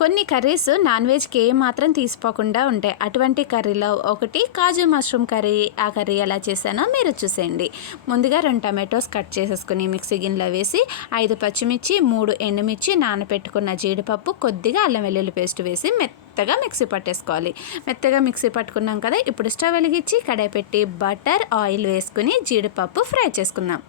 కొన్ని curries non వెజ్కి మాత్రం తీసిపోకుండా ఉంటాయి. అటువంటి కర్రీలో ఒకటి కాజు మష్రూమ్ కర్రీ. ఆ కర్రీ ఎలా చేశానో మీరు చూసేయండి. ముందుగా 2 టమాటోస్ కట్ చేసేసుకుని మిక్సీ గిన్నెలో వేసి 5 పచ్చిమిర్చి, 3 ఎండుమిర్చి, నానబెట్టుకున్న జీడిపప్పు, కొద్దిగా అల్లం వెల్లుల్లి పేస్ట్ వేసి మెత్తగా మిక్సీ పట్టేసుకోవాలి. మెత్తగా మిక్సీ పట్టుకున్నాం కదా, ఇప్పుడు స్టవ్ వెలిగించి కడాయి పెట్టి బటర్, ఆయిల్ వేసుకుని జీడిపప్పు ఫ్రై చేసుకుందాం.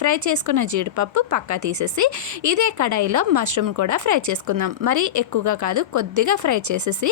ఫ్రై చేసుకున్న జీడిపప్పు పక్కా తీసేసి ఇదే కడాయిలో మష్రూమ్ కూడా ఫ్రై చేసుకుందాం. మరీ ఎక్కువగా కాదు, కొద్దిగా ఫ్రై చేసేసి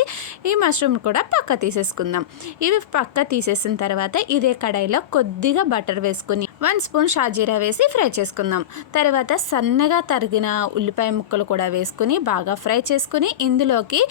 ఈ మష్రూమ్ కూడా పక్క తీసేసుకుందాం. ఇవి పక్క తీసేసిన తర్వాత ఇదే కడాయిలో కొద్దిగా బటర్ వేసుకుని 1 స్పూన్ షాజీరా వేసి ఫ్రై చేసుకుందాం. తర్వాత సన్నగా తరిగిన ఉల్లిపాయ ముక్కలు కూడా వేసుకుని బాగా ఫ్రై చేసుకుని ఇందులోకి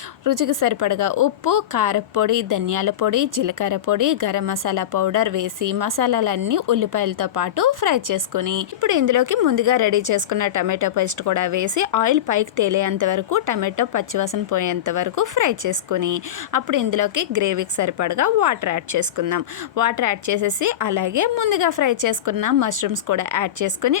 రుచికి సరిపడగా ఉప్పు, కారపొడి, ధనియాల పొడి, జీలకర్ర పొడి, గరం మసాలా పౌడర్ వేసి మసాలాలన్నీ ఉల్లిపాయలతో పాటు ఫ్రై చేసుకుని ఇప్పుడు ఇందులోకి ముందుగా రెడీ చేసుకున్న టమాటో పేస్ట్ కూడా వేసి ఆయిల్ పైకి తేలేంత వరకు, టమాటో పచ్చివాసన పోయేంత వరకు ఫ్రై చేసుకుని అప్పుడు ఇందులోకి గ్రేవీకి సరిపడగా వాటర్ యాడ్ చేసుకుందాం. వాటర్ యాడ్ చేసేసి అలాగే ముందుగా ఫ్రై చేసుకున్న మష్రూమ్స్ కూడా యాడ్ చేసుకుని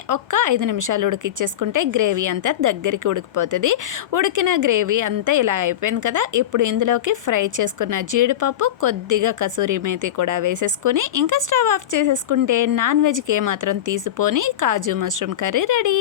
ఒక్క 5 నిమిషాలు ఉడికిచ్చేసుకుంటే గ్రేవీ అంతా దగ్గరికి ఉడికిపోతుంది. ఉడికిన గ్రేవీ అంతా ఇలా అయిపోయింది కదా, ఇప్పుడు ఇందులోకి ఫ్రై చేసుకున్న జీడిపప్పు, కొద్దిగా కసూరి మేతి కూడా వేసేసుకుని ఇంకా స్టవ్ ఆఫ్ చేసేసుకుంటే నాన్ వెజ్కి ఏమాత్రం తీసిపోని కాజు మష్రూమ్ కర్రీ రెడీ.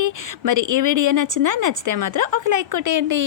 మరి ఈ వీడియో నచ్చిందా? నచ్చితే మాత్రం ఒక లైక్ కొట్టేయండి.